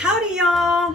Howdy, y'all.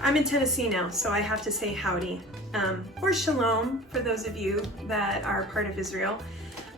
I'm in Tennessee now, so I have to say howdy, or shalom for those of you that are part of Israel.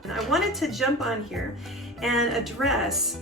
And I wanted to jump on here and address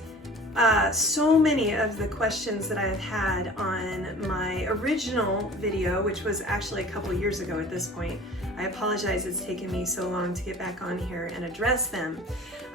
so many of the questions that I've had on my original video, which was actually a couple years ago at this point. I apologize it's taken me so long to get back on here and address them.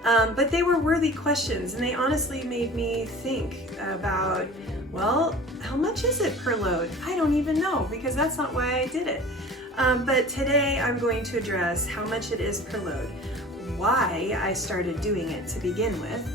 But they were worthy questions, and they honestly made me think about, well, how much is it per load? I don't even know, because that's not why I did it. But today I'm going to address how much it is per load, why I started doing it to begin with,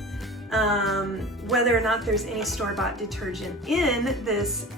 whether or not there's any store-bought detergent in this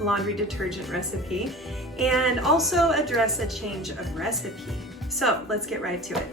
laundry detergent recipe, and also address a change of recipe. So let's get right to it.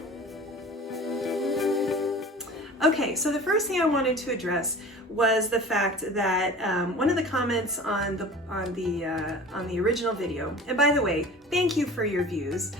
Okay, so the first thing I wanted to address was the fact that one of the comments on the original video, and by the way, thank you for your views.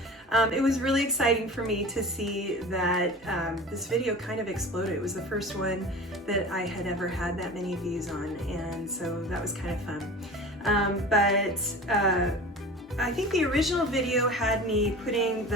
It was really exciting for me to see that this video kind of exploded. It was the first one that I had ever had that many views on, and so that was kind of fun. I think the original video had me putting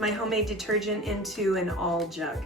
my homemade detergent into an all jug.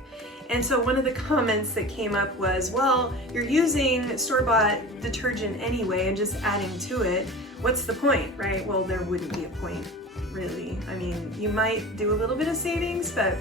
And so one of the comments that came up was, well, you're using store-bought detergent anyway and just adding to it. What's the point, right? Well, there wouldn't be a point, really. I mean, you might do a little bit of savings, but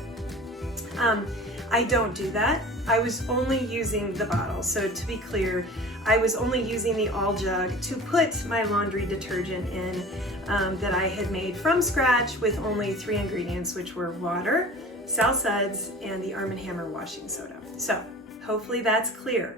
I don't do that. I was only using the bottle. So to be clear, I was only using the all jug to put my laundry detergent in that I had made from scratch with only 3 ingredients, which were water, Sal Suds, and the Arm & Hammer washing soda. So hopefully that's clear.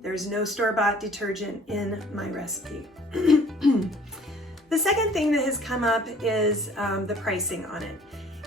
There's no store-bought detergent in my recipe. The second thing that has come up is the pricing on it.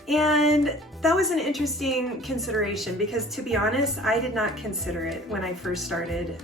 And that was an interesting consideration because, to be honest, I did not consider it when I first started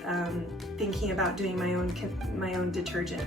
thinking about doing my own detergent.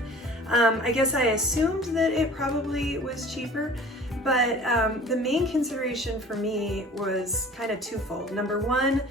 I guess I assumed that it probably was cheaper, but the main consideration for me was kind of twofold. Number one,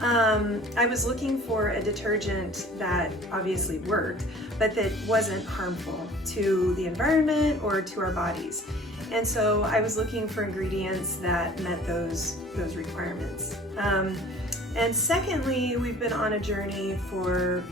I was looking for a detergent that obviously worked, but that wasn't harmful to the environment or to our bodies. And so I was looking for ingredients that met those requirements. And secondly, we've been on a journey for,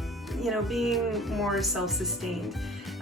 being more self-sustained.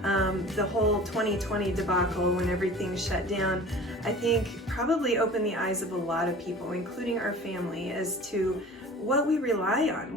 The whole 2020 debacle, when everything shut down, I think probably opened the eyes of a lot of people, including our family, as to what we rely on,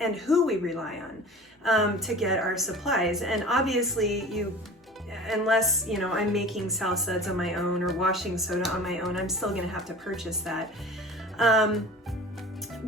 and who we rely on to get our supplies. And obviously, unless I'm making Sal Suds on my own or washing soda on my own, I'm still going to have to purchase that.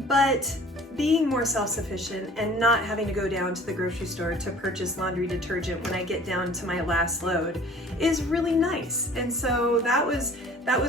But being more self-sufficient and not having to go down to the grocery store to purchase laundry detergent when I get down to my last load is really nice. And so that was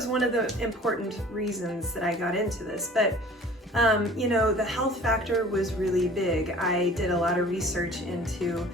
one of the important reasons that I got into this. But the health factor was really big. I did a lot of research into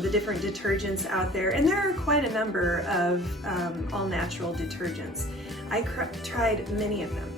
the different detergents out there, and there are quite a number of all-natural detergents. I tried many of them,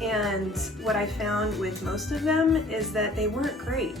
and what I found with most of them is that they weren't great.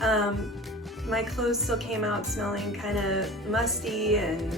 My clothes still came out smelling kind of musty, and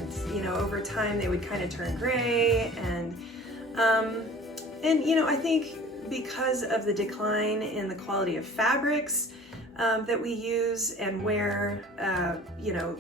over time they would kind of turn gray, and I think because of the decline in the quality of fabrics that we use and wear,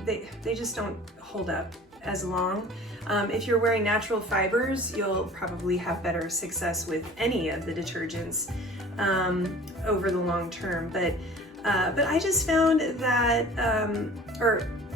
they just don't hold up as long. If you're wearing natural fibers, you'll probably have better success with any of the detergents over the long term. But I just found that,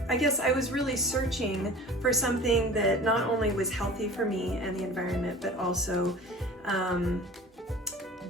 I guess I was really searching for something that not only was healthy for me and the environment, but also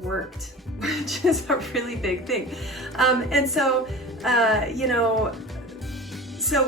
worked, which is a really big thing. So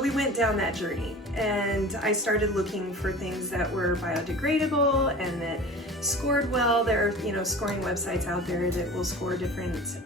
we went down that journey, and I started looking for things that were biodegradable and that scored well. There are, scoring websites out there that will score different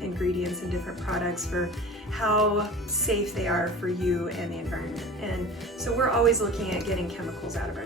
ingredients and different products for how safe they are for you and the environment. And so we're always looking at getting chemicals out of our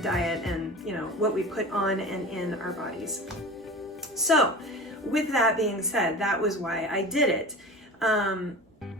diet and, what we put on and in our bodies. So with that being said, that was why I did it.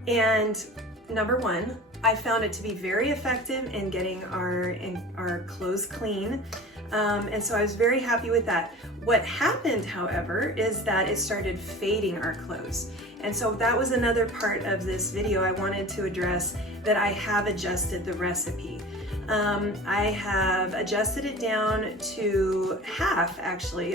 And number one, I found it to be very effective in getting our clothes clean. And so I was very happy with that. What happened, however, is that it started fading our clothes. And so that was another part of this video I wanted to address, that I have adjusted the recipe. I have adjusted it down to half, actually,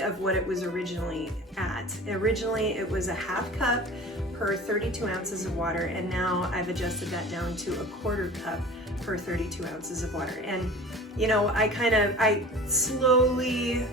of what it was originally at. Originally, it was a half cup per 32 ounces of water, and now I've adjusted that down to a quarter cup per 32 ounces of water. And you know, I slowly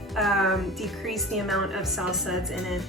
decreased the amount of Sal Suds in it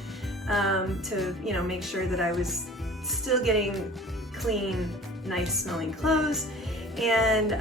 to, you know, make sure that I was still getting clean, nice smelling clothes. And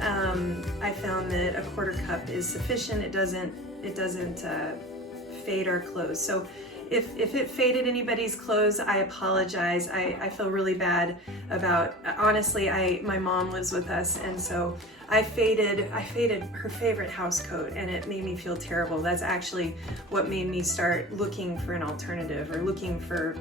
I found that a quarter cup is sufficient. It doesn't fade our clothes. So if it faded anybody's clothes, I apologize. I feel really bad about, honestly, my mom lives with us, and so I faded her favorite house coat, and it made me feel terrible. That's actually what made me start looking for an alternative, or looking for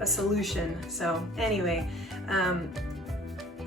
a solution. So anyway,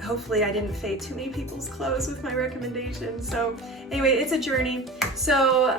hopefully I didn't fade too many people's clothes with my recommendation. So anyway, it's a journey. So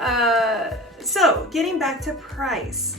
getting back to price.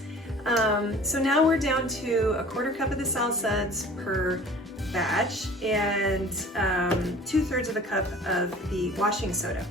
So now we're down to a quarter cup of the Sal Suds per batch, and 2/3 of a cup of the washing soda.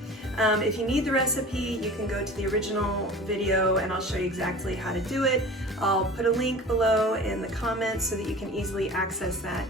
If you need the recipe, you can go to the original video and I'll show you exactly how to do it. I'll put a link below in the comments so that you can easily access that.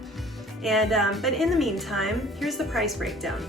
And but in the meantime, here's the price breakdown.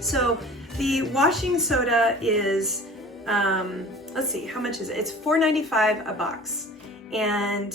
So the washing soda is, let's see, how much is it? It's $4.95 a box, and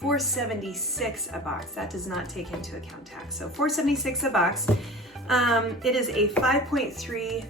$4.76 a box. That does not take into account tax. So $4.76 a box. It is a 5.3,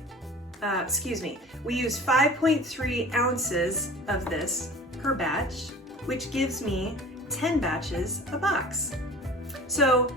we use 5.3 ounces of this per batch, which gives me 10 batches a box. So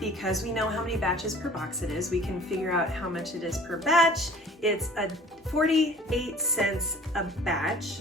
because we know how many batches per box it is, we can figure out how much it is per batch. It's 48 cents a batch.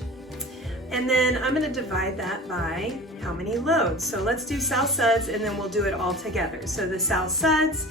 And then I'm going to divide that by how many loads. So let's do Sal Suds, and then we'll do it all together. So the Sal Suds,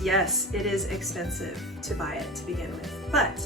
yes, it is expensive to buy it to begin with, but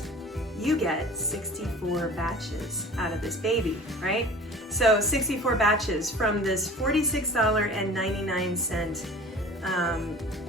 you get 64 batches out of this baby, right? So 64 batches from this $46.99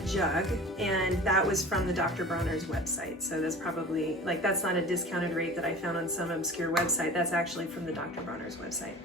jug, and that was from the Dr. Bronner's website. So that's probably, like, that's not a discounted rate that I found on some obscure website. That's actually from the Dr. Bronner's website.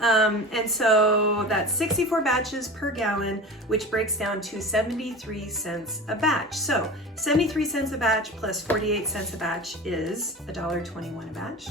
And so that's 64 batches per gallon, which breaks down to 73 cents a batch. So 73 cents a batch plus 48 cents a batch is $1.21 a batch.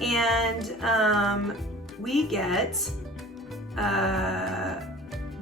And we get,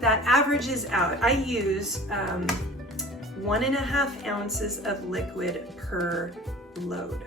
that averages out. I use 1.5 ounces of liquid per load.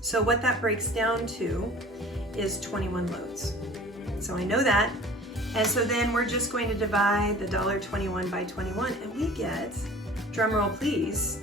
So what that breaks down to is 21 loads. So I know that. And so then we're just going to divide the $1.21 by 21, and we get, drum roll please,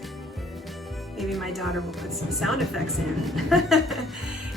maybe my daughter will put some sound effects in.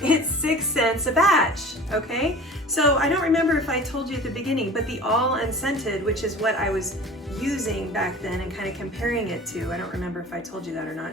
It's 6 cents a batch, okay? So I don't remember if I told you at the beginning, but the all unscented, which is what I was using back then and kind of comparing it to, I don't remember if I told you that or not,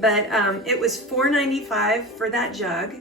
but it was $4.95 for that jug,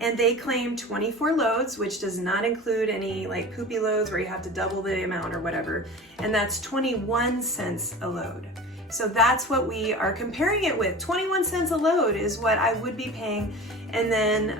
and they claim 24 loads, which does not include any like poopy loads where you have to double the amount or whatever, and that's 21 cents a load. So that's what we are comparing it with. 21 cents a load is what I would be paying. And then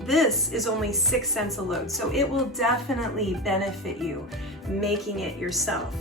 this is only 6 cents a load. So it will definitely benefit you making it yourself.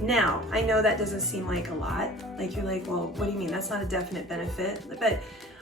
Now, I know that doesn't seem like a lot. Like you're like, well, what do you mean? That's not a definite benefit. But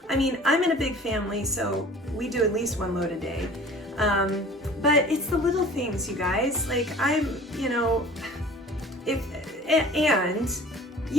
I mean, I'm in a big family, so we do at least 1 load a day. But it's the little things, you guys. Like you know, you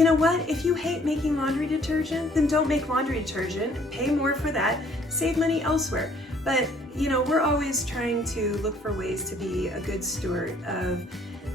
know what? If you hate making laundry detergent, then don't make laundry detergent. Pay more for that. Save money elsewhere. But, you know, we're always trying to look for ways to be a good steward of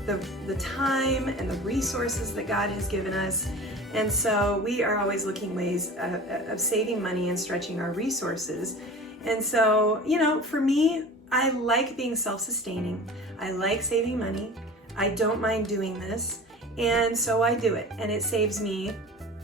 the time and the resources that God has given us. And so we are always looking ways of saving money and stretching our resources. And so, you know, for me, I like being self-sustaining. I like saving money. I don't mind doing this, and so I do it, and it saves me,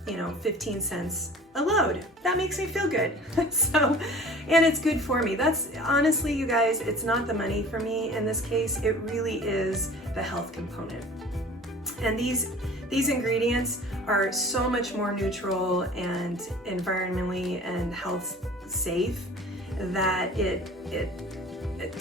you know, 15 cents a load. That makes me feel good. So, and it's good for me. That's honestly, you guys, it's not the money for me in this case. It really is the health component. And these ingredients are so much more neutral and environmentally and health safe that it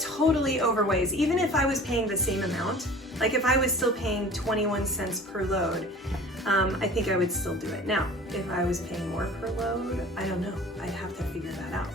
totally overweighs. Even if I was paying the same amount, like if I was still paying 21 cents per load, I think I would still do it. Now, if I was paying more per load, I don't know. I'd have to figure that out.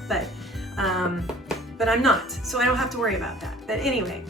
But I'm not, so I don't have to worry about that. But anyway,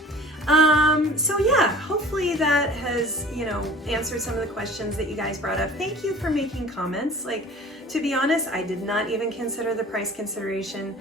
so yeah, hopefully that has, you know, answered some of the questions that you guys brought up. Thank you for making comments. Like, to be honest, I did not even consider the price consideration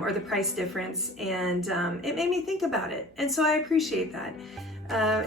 or the price difference, and it made me think about it. And so I appreciate that.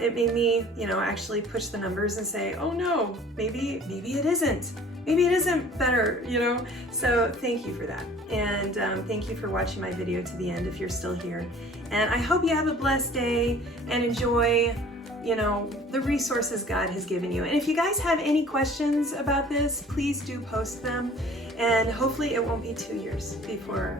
It made me, you know, actually push the numbers and say, oh no, maybe it isn't. Maybe it isn't better, you know? So thank you for that. And thank you for watching my video to the end if you're still here. And I hope you have a blessed day and enjoy, you know, the resources God has given you. And if you guys have any questions about this, please do post them. And hopefully it won't be 2 years before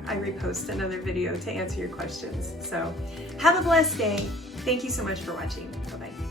I repost another video to answer your questions. So have a blessed day. Thank you so much for watching. Bye-bye.